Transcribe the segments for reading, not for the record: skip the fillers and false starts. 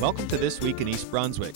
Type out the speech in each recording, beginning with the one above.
Welcome to This Week in East Brunswick.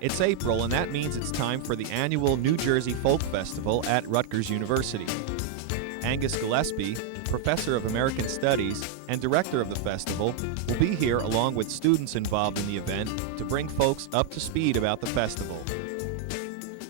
It's April, and that means it's time for the annual New Jersey Folk Festival at Rutgers University. Angus Gillespie, professor of American Studies and director of the festival, will be here along with students involved in the event to bring folks up to speed about the festival.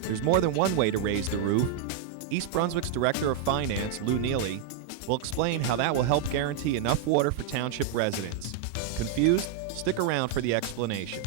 There's more than one way to raise the roof. East Brunswick's Director of Finance, Lou Neely, will explain how that will help guarantee enough water for township residents. Confused? Stick around for the explanation.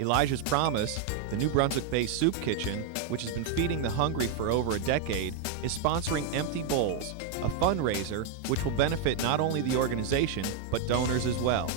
Elijah's Promise, the New Brunswick-based soup kitchen, which has been feeding the hungry for over a decade, is sponsoring Empty Bowls, a fundraiser which will benefit not only the organization, but donors as well.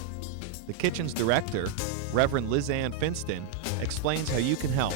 The kitchen's director, Reverend Liz Ann Finston, explains how you can help.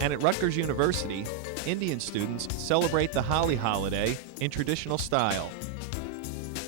And at Rutgers University, Indian students celebrate the Holi holiday in traditional style.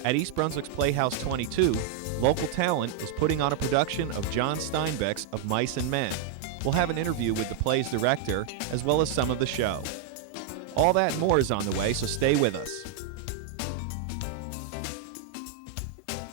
At East Brunswick's Playhouse 22, local talent is putting on a production of John Steinbeck's Of Mice and Men. We'll have an interview with the play's director, as well as some of the show. All that and more is on the way, so stay with us.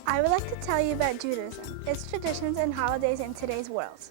I would like to tell you about Judaism, its traditions and holidays in today's world.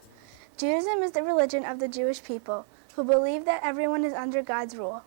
Judaism is the religion of the Jewish people, who believe that everyone is under God's rule.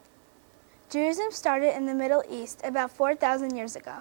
Judaism started in the Middle East about 4,000 years ago.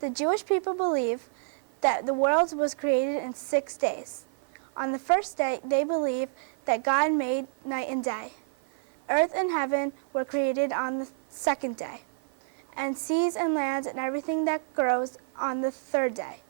The Jewish people believe that the world was created in 6 days. On the first day, they believe that God made night and day. Earth and heaven were created on the second day, and seas and lands and everything that grows on the third day.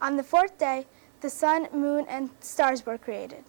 On the fourth day, the sun, moon, and stars were created.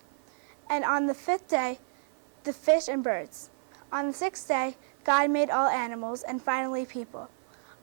And on the fifth day, the fish and birds. On the sixth day, God made all animals and finally people.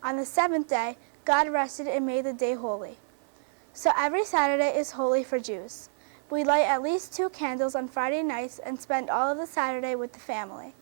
On the seventh day, God rested and made the day holy. So every Saturday is holy for Jews. We light at least 2 candles on Friday nights and spend all of the Saturday with the family.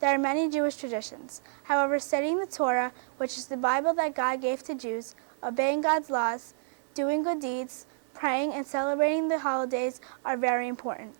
There are many Jewish traditions. However, studying the Torah, which is the Bible that God gave to Jews, obeying God's laws, doing good deeds, praying, and celebrating the holidays are very important.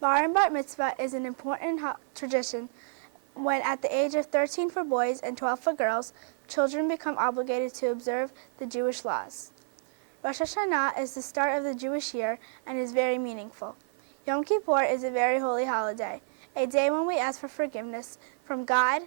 Bar and Bat Mitzvah is an important tradition when at the age of 13 for boys and 12 for girls, children become obligated to observe the Jewish laws. Rosh Hashanah is the start of the Jewish year and is very meaningful. Yom Kippur is a very holy holiday, a day when we ask for forgiveness from God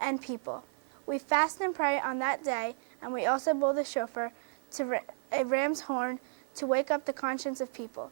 and people. We fast and pray on that day, and we also blow the shofar, a ram's horn, to wake up the conscience of people.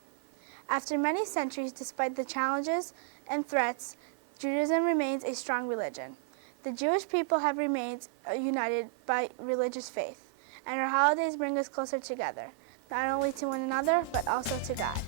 After many centuries, despite the challenges and threats, Judaism remains a strong religion. The Jewish people have remained united by religious faith, and our holidays bring us closer together, not only to one another, but also to God.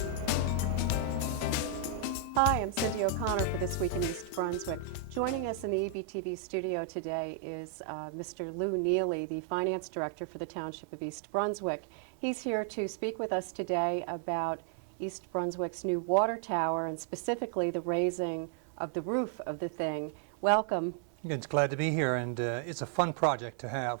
Hi, I'm Cindy O'Connor for This Week in East Brunswick. Joining us in the EBTV studio today is Mr. Lou Neely, the Finance Director for the Township of East Brunswick. He's here to speak with us today about East Brunswick's new water tower and specifically the raising of the roof of the thing. Welcome. It's glad to be here, and it's a fun project to have.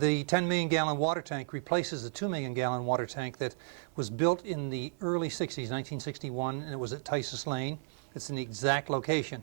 The 10 million gallon water tank replaces the 2 million gallon water tank that was built in the early 60s, 1961, and it was at Tisus Lane. It's in the exact location.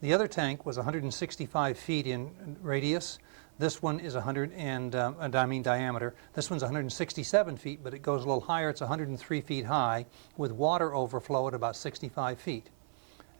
The other tank was 165 feet in radius. This one is diameter. This one's 167 feet, but it goes a little higher. It's 103 feet high with water overflow at about 65 feet.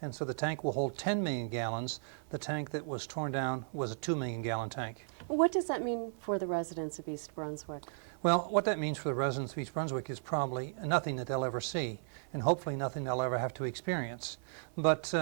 And so the tank will hold 10 million gallons. The tank that was torn down was a 2 million gallon tank. What does that mean for the residents of East Brunswick? Well, what that means for the residents of East Brunswick is probably nothing that they'll ever see, and hopefully nothing they'll ever have to experience. But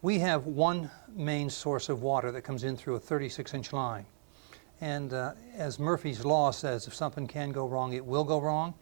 we have one main source of water that comes in through a 36-inch line. And as Murphy's Law says, if something can go wrong, it will go wrong.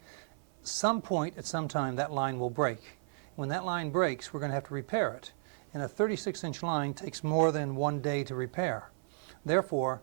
Some point at some time that line will break. When that line breaks, we're going to have to repair it. And a 36-inch line takes more than 1 day to repair. Therefore,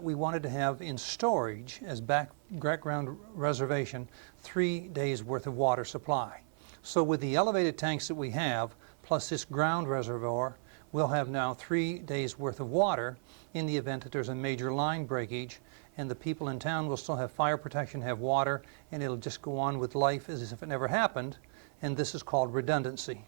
we wanted to have in storage as background reservation 3 days worth of water supply. So with the elevated tanks that we have, plus this ground reservoir, we'll have now 3 days worth of water in the event that there's a major line breakage, and the people in town will still have fire protection, have water, and it'll just go on with life as if it never happened. And this is called redundancy.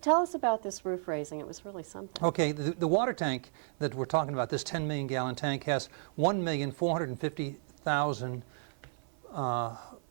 Tell us about this roof raising. It was really something. Okay, the water tank that we're talking about, this 10 million gallon tank, has 1,450,000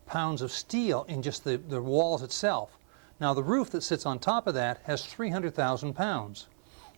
pounds of steel in just the walls itself. Now the roof that sits on top of that has 300,000 pounds.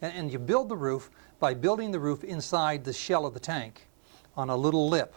And you build the roof by building the roof inside the shell of the tank on a little lip.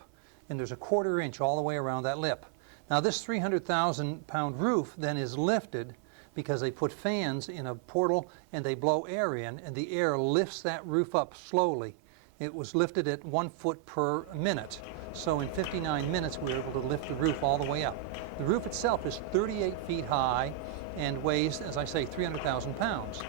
And there's a 1/4 inch all the way around that lip. Now this 300,000 pound roof then is lifted because they put fans in a portal and they blow air in, and the air lifts that roof up slowly. It was lifted at 1 foot per minute. So in 59 minutes we were able to lift the roof all the way up. The roof itself is 38 feet high and weighs, as I say, 300,000 pounds.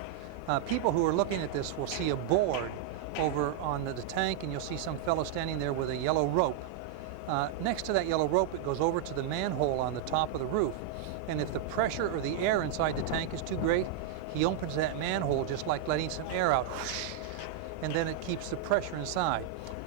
People who are looking at this will see a board over on the tank, and you'll see some fellow standing there with a yellow rope. Next to that yellow rope, it goes over to the manhole on the top of the roof. And if the pressure or the air inside the tank is too great, he opens that manhole just like letting some air out, and then it keeps the pressure inside.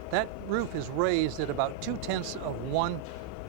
That roof is raised at about 2/10 of 1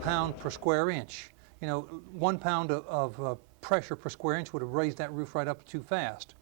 pound per square inch. You know, 1 pound of pressure per square inch would have raised that roof right up too fast.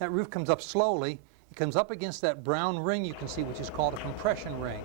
That roof comes up slowly. It comes up against that brown ring you can see, which is called a compression ring.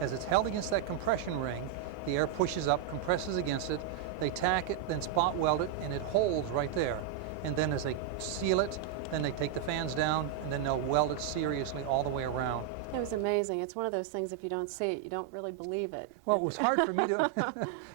As it's held against that compression ring, the air pushes up, compresses against it, they tack it, then spot weld it, and it holds right there. And then as they seal it, then they take the fans down, and then they'll weld it seriously all the way around. It was amazing. It's one of those things, if you don't see it, you don't really believe it. Well, it was hard for me to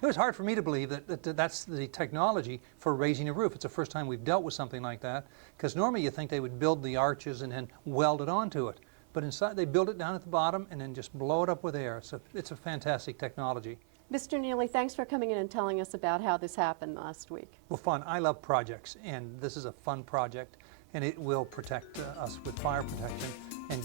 it was hard for me to believe that that's the technology for raising a roof. It's the first time we've dealt with something like that, because normally you think they would build the arches and then weld it onto it. But inside they build it down at the bottom and then just blow it up with air. It's a fantastic technology. Mr. Neely, thanks for coming in and telling us about how this happened last week. Well, fun. I love projects, and this is a fun project, and it will protect us with fire protection and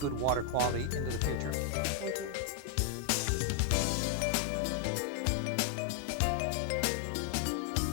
good water quality into the future. Thank you.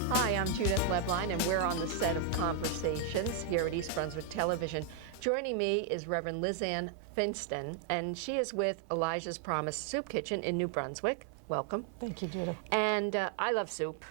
Hi, I'm Judith Lebline, and we're on the set of Conversations here at East Brunswick Television. Joining me is Reverend Lizanne Finston, and she is with Elijah's Promise Soup Kitchen in New Brunswick. Welcome. Thank you, Judith. And I love soup,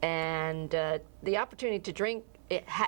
and the opportunity to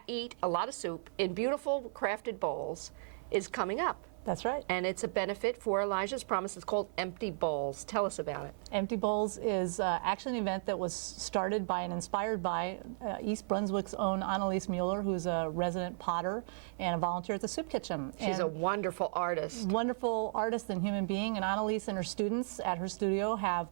eat a lot of soup in beautiful crafted bowls is coming up. That's right. And it's a benefit for Elijah's Promise. It's called Empty Bowls. Tell us about it. Empty Bowls is actually an event that was started by and inspired by East Brunswick's own Annalise Mueller, who's a resident potter and a volunteer at the Soup Kitchen. She's a wonderful artist. Wonderful artist and human being. And Annalise and her students at her studio have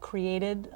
created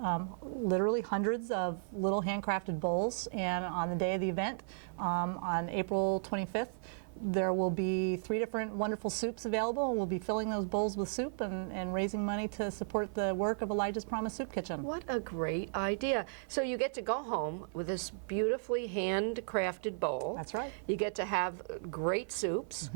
literally hundreds of little handcrafted bowls. And on the day of the event, on April 25th, there will be 3 different wonderful soups available, and we'll be filling those bowls with soup and raising money to support the work of Elijah's Promise Soup Kitchen. What a great idea. So you get to go home with this beautifully handcrafted bowl. That's right. You get to have great soups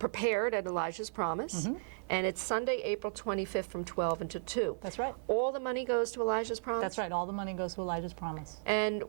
prepared at Elijah's Promise. And it's Sunday, April 25th from 12 until 2. That's right. All the money goes to Elijah's Promise? That's right. All the money goes to Elijah's Promise. And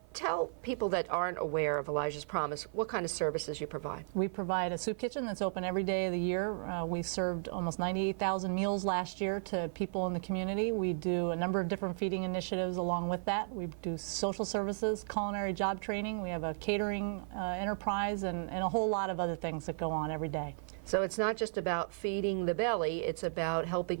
tell people that aren't aware of Elijah's Promise what kind of services you provide. We provide a soup kitchen that's open every day of the year. We served almost 98,000 meals last year to people in the community. We do a number of different feeding initiatives along with that. We do social services, culinary job training. We have a catering enterprise and a whole lot of other things that go on every day. So it's not just about feeding the belly, it's about helping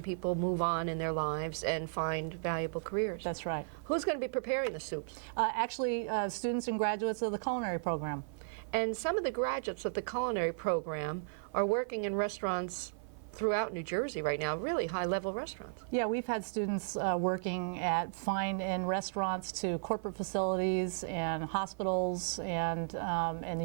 people move on in their lives and find valuable careers. That's right. Who's going to be preparing the soups? Actually, students and graduates of the culinary program. And some of the graduates of the culinary program are working in restaurants throughout New Jersey right now, really high-level restaurants. Yeah, we've had students working at fine-end restaurants to corporate facilities and hospitals and the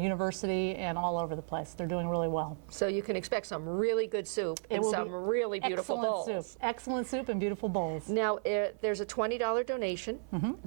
university and all over the place. They're doing really well. So you can expect some really good soup and some really beautiful bowls. Soup. Excellent soup and beautiful bowls. Now, there's a $20 donation.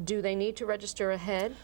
Do they need to register ahead?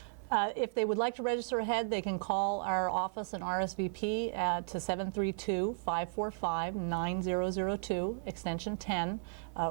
If they would like to register ahead, they can call our office and RSVP to 732-545-9002, extension 10,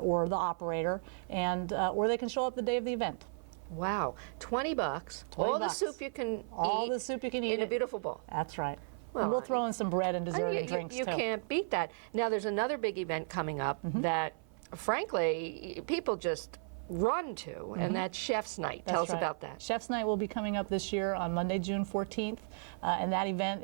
or the operator, and or they can show up the day of the event. Wow, $20. All the soup you can eat. All the soup you can eat in a beautiful bowl. That's right. Well, and we'll throw in some bread and dessert and drinks you too. can't beat that. Now, there's another big event coming up that, frankly, people just run to, and that's Chef's Night. Tell us about that. Chef's Night will be coming up this year on Monday, June 14th, and that event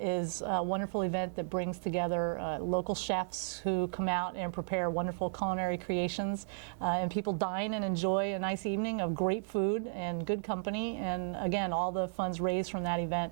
is a wonderful event that brings together local chefs who come out and prepare wonderful culinary creations, and people dine and enjoy a nice evening of great food and good company, and again, all the funds raised from that event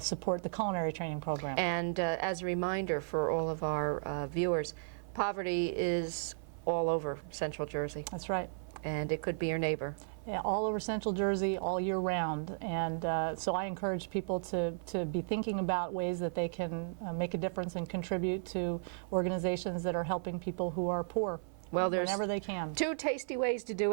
support the culinary training program. And as a reminder for all of our viewers, poverty is all over Central Jersey. That's right. And it could be your neighbor. Yeah, all over Central Jersey, all year round. And so I encourage people to be thinking about ways that they can make a difference and contribute to organizations that are helping people who are poor. Well, there's whenever they can. 2 tasty ways to do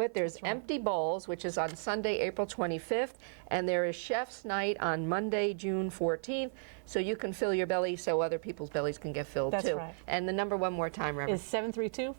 it. There's Empty Bowls, which is on Sunday, April 25th, and there is Chef's Night on Monday, June 14th, so you can fill your belly so other people's bellies can get filled, That's too. right. And the number one more time, Reverend. Is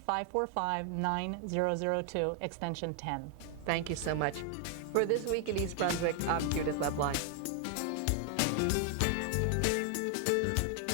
732-545-9002, extension 10. Thank you so much. For This Week in East Brunswick, I'm Judith Lebline.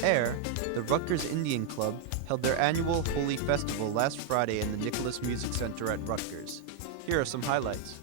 Air, the Rutgers Indian Club, held their annual Holi Festival last Friday in the Nicholas Music Center at Rutgers. Here are some highlights.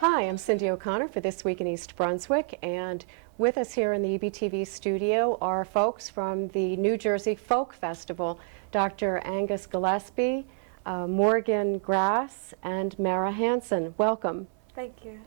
Hi, I'm Cindy O'Connor for This Week in East Brunswick, and with us here in the EBTV studio are folks from the New Jersey Folk Festival, Dr. Angus Gillespie, Morgan Grass, and Mara Hansen. Welcome. Thank you.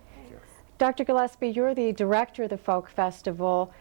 Dr. Gillespie, you're the director of the Folk Festival.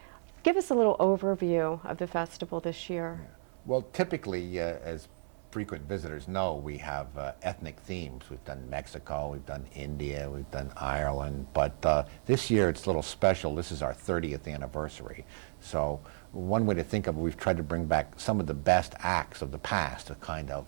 Give us a little overview of the festival this year. Well, typically, as frequent visitors know, we have ethnic themes. We've done Mexico, we've done India, we've done Ireland, but this year it's a little special. This is our 30th anniversary. So one way to think of it, we've tried to bring back some of the best acts of the past, a kind of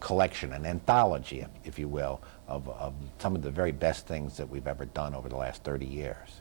collection, an anthology, if you will, of some of the very best things that we've ever done over the last 30 years.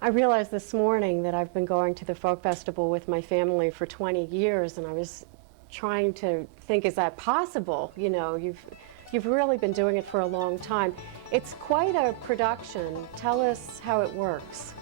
I realized this morning that I've been going to the Folk Festival with my family for 20 years, and I was trying to think, is that possible? You know, you've really been doing it for a long time. It's quite a production. Tell us how it works.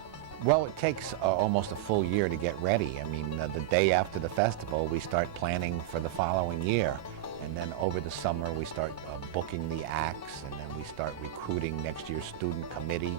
Well, it takes almost a full year to get ready. I mean, the day after the festival, we start planning for the following year. And then over the summer, we start booking the acts, and then we start recruiting next year's student committee.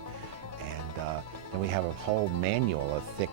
And then we have a whole manual, a thick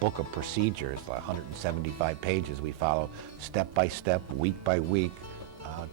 book of procedures, like 175 pages. We follow step by step, week by week,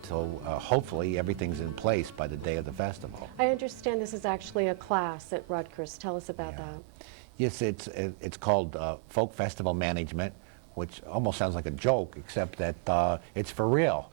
till hopefully everything's in place by the day of the festival. I understand this is actually a class at Rutgers. Tell us about that. Yes, it's called Folk Festival Management, which almost sounds like a joke, except that it's for real.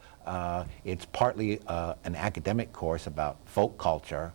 It's partly an academic course about folk culture,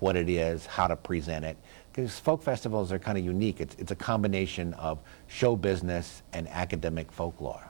what it is, how to present it, because folk festivals are kind of unique. It's a combination of show business and academic folklore.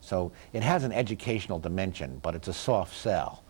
So it has an educational dimension, but it's a soft sell.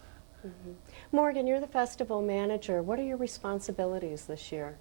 Mm-hmm. Morgan, you're the festival manager. What are your responsibilities this year?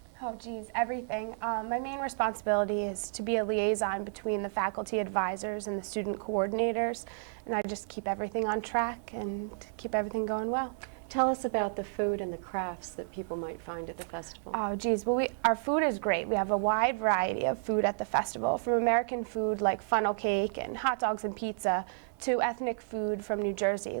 Oh, geez, everything. My main responsibility is to be a liaison between the faculty advisors and the student coordinators, and I just keep everything on track and keep everything going well. Tell us about the food and the crafts that people might find at the festival. Oh, geez, well, our food is great. We have a wide variety of food at the festival, from American food like funnel cake and hot dogs and pizza, to ethnic food from New Jersey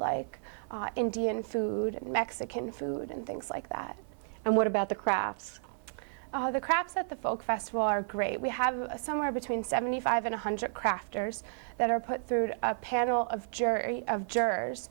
like Indian food and Mexican food and things like that. And what about the crafts? The crafts at the Folk Festival are great. We have somewhere between 75 and 100 crafters that are put through a panel of jurors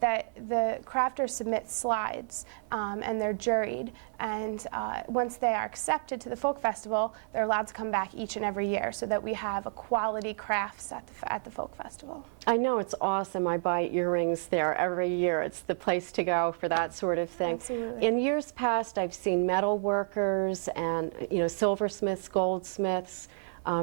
that the crafters submit slides and they're juried. And once they are accepted to the Folk Festival, they're allowed to come back each and every year so that we have a quality crafts at the Folk Festival. I know, it's awesome. I buy earrings there every year. It's the place to go for that sort of thing. Absolutely. In years past, I've seen metal workers and silversmiths, goldsmiths,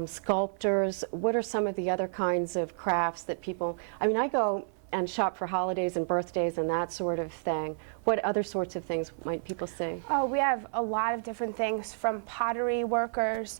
sculptors. What are some of the other kinds of crafts that people, I go and shop for holidays and birthdays and that sort of thing. What other sorts of things might people see? Oh, we have a lot of different things, from pottery workers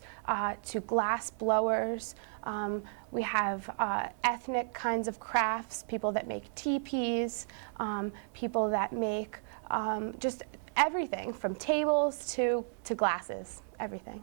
to glass blowers. We have ethnic kinds of crafts, people that make teepees, people that make just everything from tables to glasses, everything.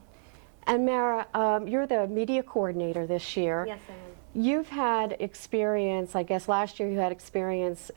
And Mara, you're the media coordinator this year. Yes, I am. You've had experience, I guess last year you had experience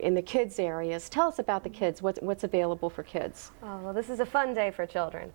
in the kids areas. Tell us about the kids. What's available for kids? Oh, well, this is a fun day for children.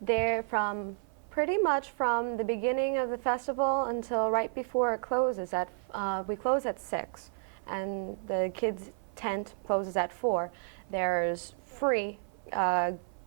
They're from pretty much from the beginning of the festival until right before it closes. We close at 6, and the kids' tent closes at 4. There's free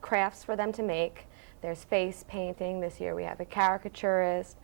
crafts for them to make. There's face painting. This year we have a caricaturist.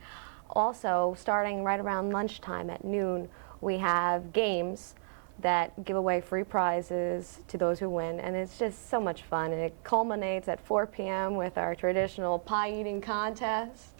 Also, starting right around lunchtime at noon, we have games that give away free prizes to those who win, and it's just so much fun. And it culminates at 4 p.m. with our traditional pie eating contest.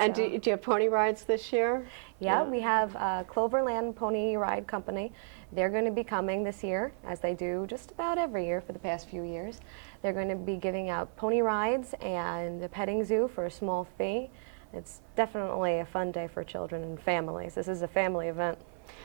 And do you have pony rides this year? Yeah, we have Cloverland Pony Ride Company. They're going to be coming this year, as they do just about every year for the past few years. They're going to be giving out pony rides and a petting zoo for a small fee. It's definitely a fun day for children and families. This is a family event.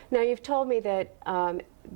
Now, you've told me that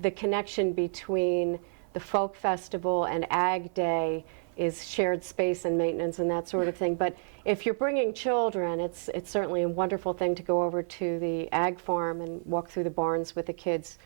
the connection between the Folk Festival and Ag Day is shared space and maintenance and that sort of thing. But if you're bringing children, it's certainly a wonderful thing to go over to the ag farm and walk through the barns with the kids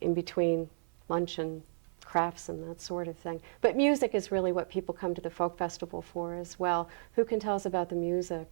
in between lunch and crafts and that sort of thing. But music is really what people come to the Folk Festival for as well. Who can tell us about the music?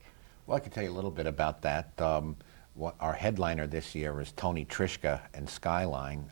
Well, I can tell you a little bit about that. Our headliner this year is Tony Trischka and Skyline,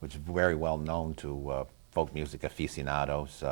which is very well known to folk music aficionados.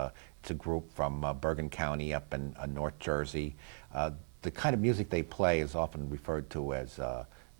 It's a group from Bergen County up in North Jersey. The kind of music they play is often referred to as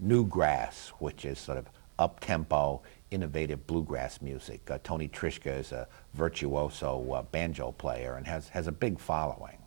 newgrass, which is sort of up-tempo, innovative bluegrass music. Tony Trischka is a virtuoso banjo player and has a big following.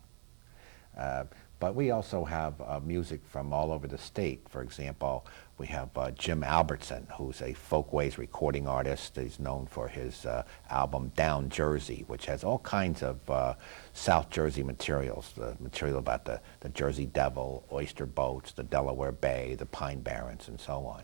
But we also have music from all over the state. For example, we have Jim Albertson, who's a folkways recording artist. He's known for his album Down Jersey, which has all kinds of South Jersey materials, the material about the Jersey Devil, oyster boats, the Delaware Bay, the Pine Barrens, and so on.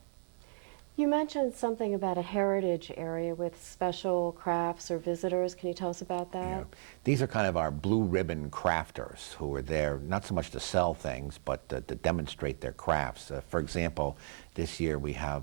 You mentioned something about a heritage area with special crafts or visitors. Can you tell us about that? Yeah. These are kind of our blue ribbon crafters who are there not so much to sell things, but to demonstrate their crafts. For example, this year we have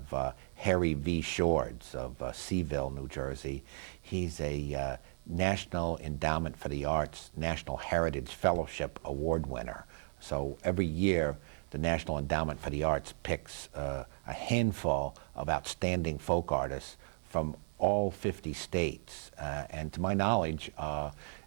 Harry V. Shords of Seaville, New Jersey. He's a National Endowment for the Arts National Heritage Fellowship Award winner. So every year, the National Endowment for the Arts picks a handful of outstanding folk artists from all 50 states. And to my knowledge,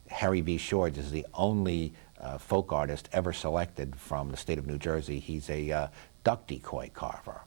Harry V. Shords is the only folk artist ever selected from the state of New Jersey. He's a duck decoy carver.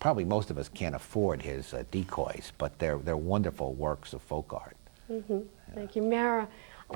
Probably most of us can't afford his decoys, but they're wonderful works of folk art. Mm-hmm. Thank you. Mara,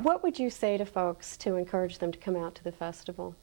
what would you say to folks to encourage them to come out to the festival?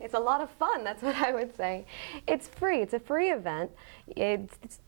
It's a lot of fun, that's what I would say. It's free, it's a free event. It's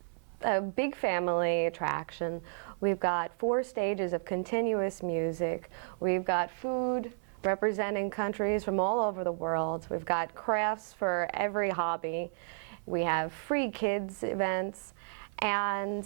a big family attraction. We've got 4 stages of continuous music. We've got food representing countries from all over the world. We've got crafts for every hobby. We have free kids events. And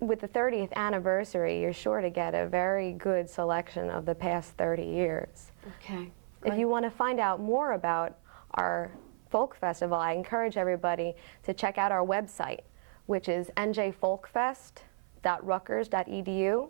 with the 30th anniversary, you're sure to get a very good selection of the past 30 years. Okay. If you want to find out more about our folk festival, I encourage everybody to check out our website, which is njfolkfest.rutgers.edu,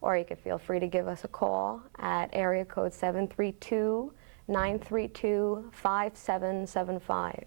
or you could feel free to give us a call at area code 732-932-5775.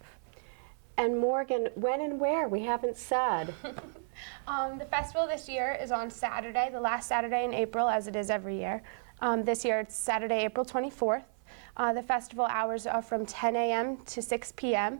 And Morgan, when and where? We haven't said. The festival this year is on Saturday, the last Saturday in April, as it is every year. This year it's Saturday, April 24th. The festival hours are from 10 a.m. to 6 p.m.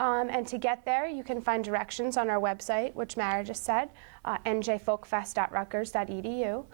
And to get there, you can find directions on our website, which Mara just said, njfolkfest.rutgers.edu.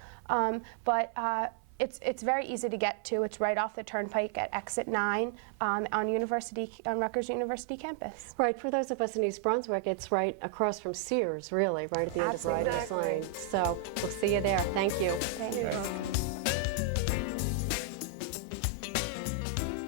It's very easy to get to. It's right off the turnpike at exit 9 on Rutgers University campus. Right, for those of us in East Brunswick, it's right across from Sears, really, right at the end of Riders Lane. So we'll see you there. Thank you. Thank you.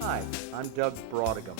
Hi, I'm Doug Brodigam,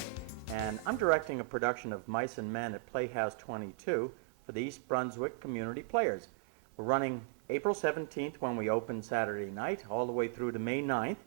and I'm directing a production of Mice and Men at Playhouse 22 for the East Brunswick Community Players. We're running April 17th when we open Saturday night, all the way through to May 9th,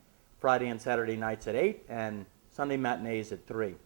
Friday and Saturday nights at 8, and Sunday matinees at 3.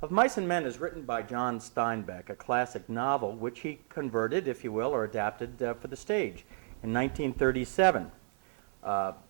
Of Mice and Men is written by John Steinbeck, a classic novel which he converted, if you will, or adapted for the stage in 1937.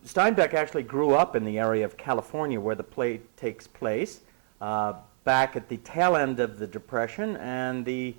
Steinbeck actually grew up in the area of California where the play takes place, back at the tail end of the Depression and the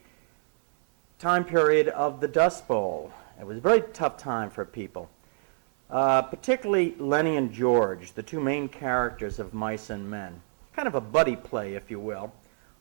time period of the Dust Bowl. It was a very tough time for people, particularly Lenny and George, the two main characters of Mice and Men. Kind of a buddy play, if you will,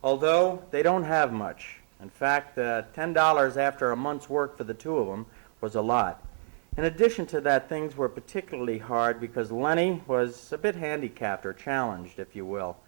although they don't have much. In fact, $10 after a month's work for the two of them was a lot. In addition to that, things were particularly hard because Lenny was a bit handicapped or challenged, if you will.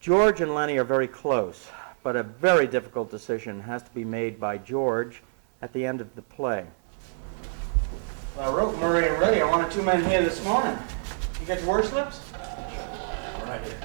George and Lenny are very close, but a very difficult decision has to be made by George at the end of the play. Well, I wrote Murray and Reddy. I wanted 2 men here this morning. You got your work slips? Right here.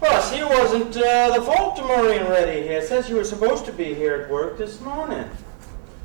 Well, see, it wasn't the fault of Murray and Reddy here. It says you were supposed to be here at work this morning.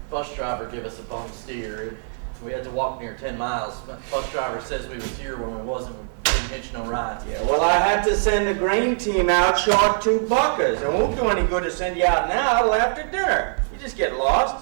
Bus driver gave us a bum steer. We had to walk near 10 miles. But bus driver says we was here when we wasn't. We didn't hitch no rides. Yeah, well, I had to send the grain team out short 2 buckers. It won't do any good to send you out now till after dinner. You just get lost.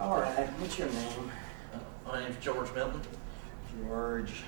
All right, what's your name? My name's George Milton. George.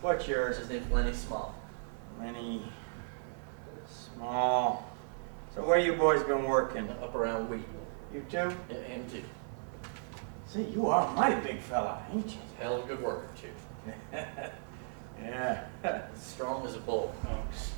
What's yours? His name's Lenny Small. Lenny Small. So where you boys been working? Up around Wheat. You too? Yeah, him too. See, you are a mighty big fella, ain't you? Hell of a good worker too. Yeah. Strong as a bull.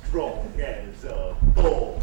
Strong as a bull.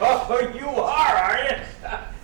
Oh, you are you?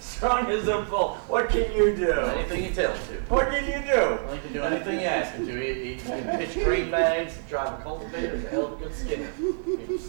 Strong as a bull. What can you do? Anything you tell him to. What can you do? Well, he can do anything you ask him to. He can pitch green bags, drive a cultivator, he's a hell of a good skinner.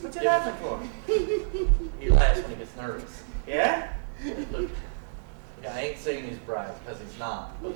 What's it laughing for? He laughs when he gets nervous. Yeah? Look, I ain't saying he's bright because he's not. But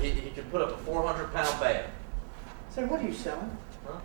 he can put up a 400-pound bag. Say, what are you selling? Huh?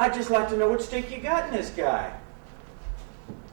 I'd just like to know what stake you got in this guy.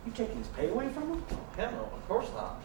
You taking his pay away from him? Oh, hell no, of course not.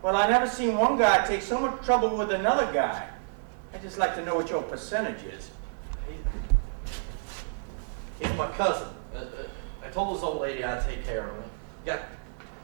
Well, I never seen one guy take so much trouble with another guy. I'd just like to know what your percentage is. He's my cousin. I told this old lady I'd take care of him. He got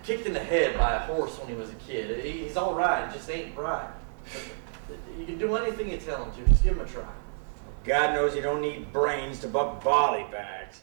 kicked in the head by a horse when he was a kid. He's all right, just ain't right. You can do anything you tell him to. Just give him a try. God knows you don't need brains to buck barley bags.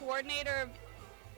Coordinator of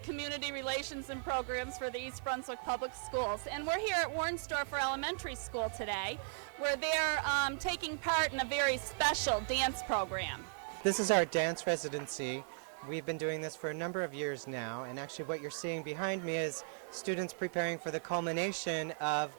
Community Relations and Programs for the East Brunswick Public Schools. And we're here at Warnsdorfer Elementary School today, where they're taking part in a very special dance program. This is our dance residency. We've been doing this for a number of years now, and actually what you're seeing behind me is students preparing for the culmination of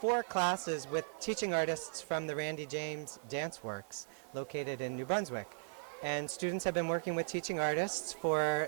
4 classes with teaching artists from the Randy James Dance Works, located in New Brunswick. And students have been working with teaching artists for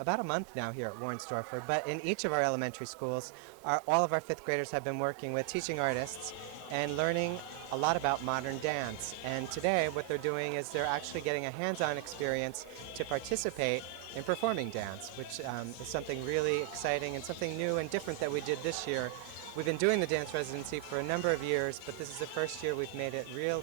about a month now here at Warnsdorfer. But in each of our elementary schools, all of our 5th graders have been working with teaching artists and learning a lot about modern dance. And today what they're doing is they're actually getting a hands-on experience to participate in performing dance, which is something really exciting and something new and different that we did this year. We've been doing the dance residency for a number of years, but this is the first year we've made it real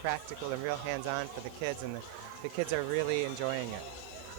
practical and real hands-on for the kids, and the kids are really enjoying it.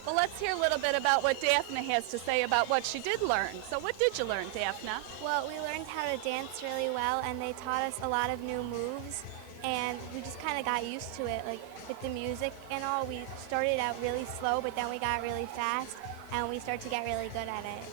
Well, let's hear a little bit about what Daphne has to say about what she did learn. So what did you learn, Daphne? Well, we learned how to dance really well, and they taught us a lot of new moves, and we just kind of got used to it. Like with the music and all, we started out really slow, but then we got really fast, and we started to get really good at it.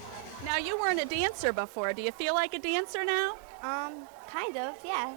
Now, you weren't a dancer before. Do you feel like a dancer now? Kind of, yeah.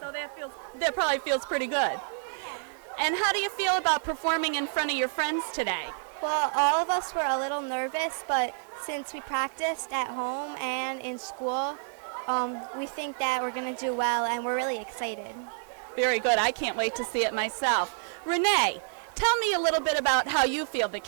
So that probably feels pretty good. And how do you feel about performing in front of your friends today? Well, all of us were a little nervous, but since we practiced at home and in school, we think that we're going to do well, and we're really excited. Very good. I can't wait to see it myself. Renee, tell me a little bit about how you feel the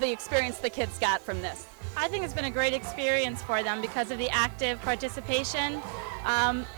experience the kids got from this. I think it's been a great experience for them because of the active participation.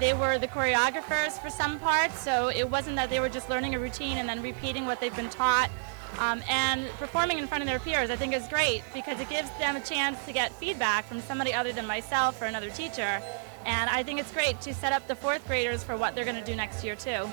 They were the choreographers for some parts, so it wasn't that they were just learning a routine and then repeating what they've been taught. And performing in front of their peers, I think, is great because it gives them a chance to get feedback from somebody other than myself or another teacher. And I think it's great to set up the 4th graders for what they're going to do next year, too.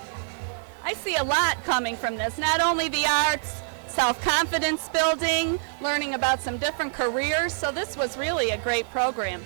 I see a lot coming from this, not only the arts, self-confidence building, learning about some different careers, so this was really a great program.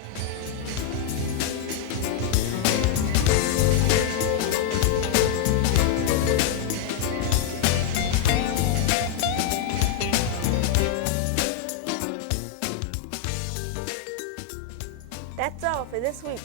That's all for this week.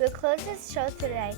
We'll close this show today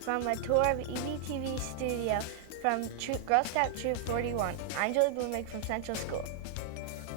from a tour of EBTV studio from Girl Scout Troop 41. I'm Julie Bloomig from Central School.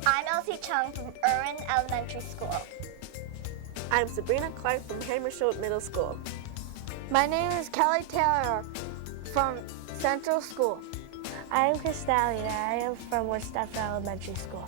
I'm Elsie Chung from Irwin Elementary School. I'm Sabrina Clark from Hammersholt Middle School. My name is Kelly Taylor from Central School. I'm Cristalina. I am from Warnsdorfer Elementary School.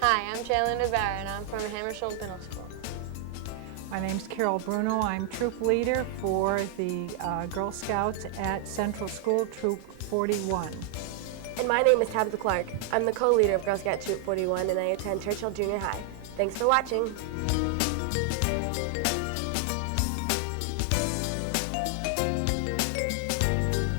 Hi, I'm Jalen DeVara, and I'm from Hammersholt Middle School. My name's Carol Bruno. I'm troop leader for the Girl Scouts at Central School, Troop 41. And my name is Tabitha Clark. I'm the co-leader of Girl Scout Troop 41, and I attend Churchill Junior High. Thanks for watching.